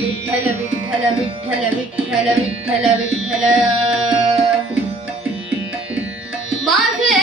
विठ्ठल विठ्ठल विठ्ठल विठ्ठल विठ्ठल विठ्ठल माझे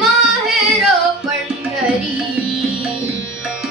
माहेर पंढरी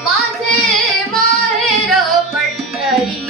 माझे माहेर पंढरी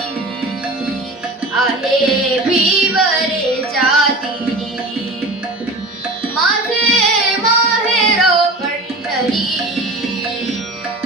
आहे भिवरेच्या तीरी माझे माहेर पंढरी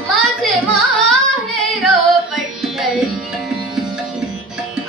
माझे माहेर पंढरी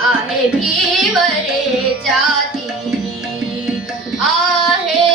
आहे भिवरेच्या तीरी आहे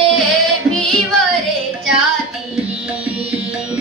भिवरेच्या तीरी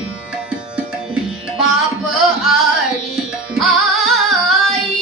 बाप आणि आई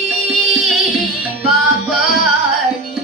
बाप आणि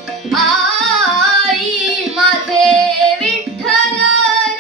आई माझे विठ्ठल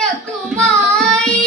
रखुमाई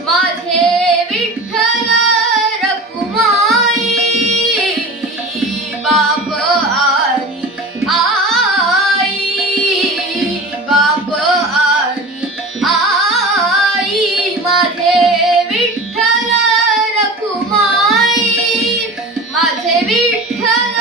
माझे विठ्ठल रखुमाई बाप आणि आई बाप आणि आई माझे विठ्ठल रखुमाई माझे विठ्ठल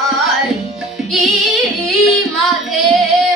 रखुमाई माझे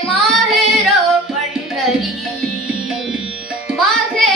माहेर पंढरी माझे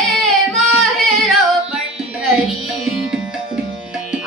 माहेर पंढरी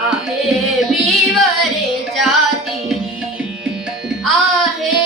आहे भिवरेच्या तीरी आहे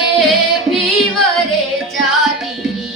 भिवरेच्या तीरी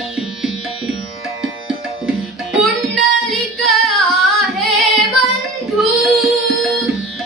पुंडलिक आहे बंधू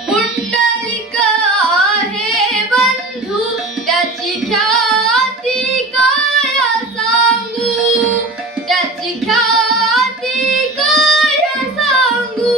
पुंडलिक आहे बंधू त्याची ख्याती काय सांगू त्याची ख्याती काय सांगू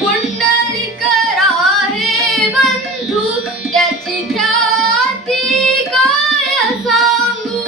पुंडलिक आहे बंधू त्याची ख्याती काय सांगू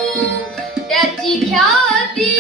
त्याची ख्याती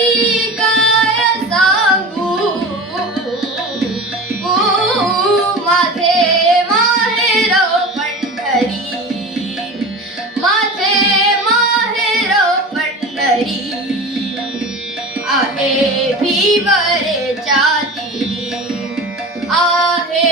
काय सांगू माझे माहेर पंढरी माझे माहेर पंढरी आहे भिवरेच्या तीरी आहे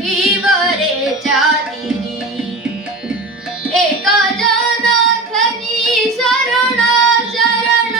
भिवरेच्या तीरी एका जनार्दनी शरण शरण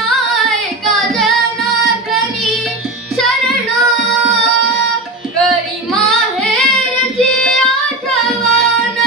एका जनार्दनी शरण करी माहेरची आठवण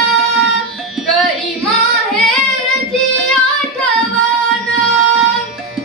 करी माहेरची आठवण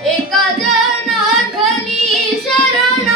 एका जनार्दनी शरण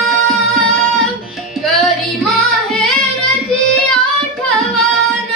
करी माहेरची आठवण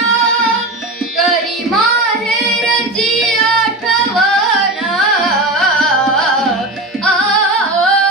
करी माहेरची आठवण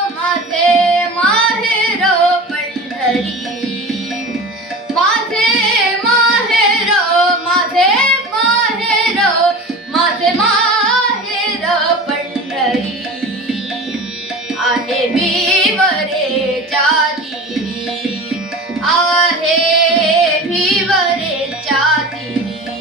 माझे माहेर पंढरी माझे माहेर माझे माहेर माझे माहेर पंढरी आहे भिवरेच्या तीरी आहे भिवरेच्या तीरी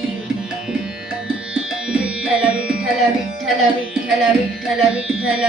विठ्ठल विठ्ठल विठ्ठल विठ्ठल विठ्ठल विठ्ठल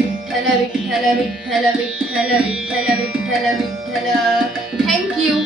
विठ्ठल विठ्ठल विठ्ठल विठ्ठल विठ्ठल विठ्ठल विठ्ठल थँक यू.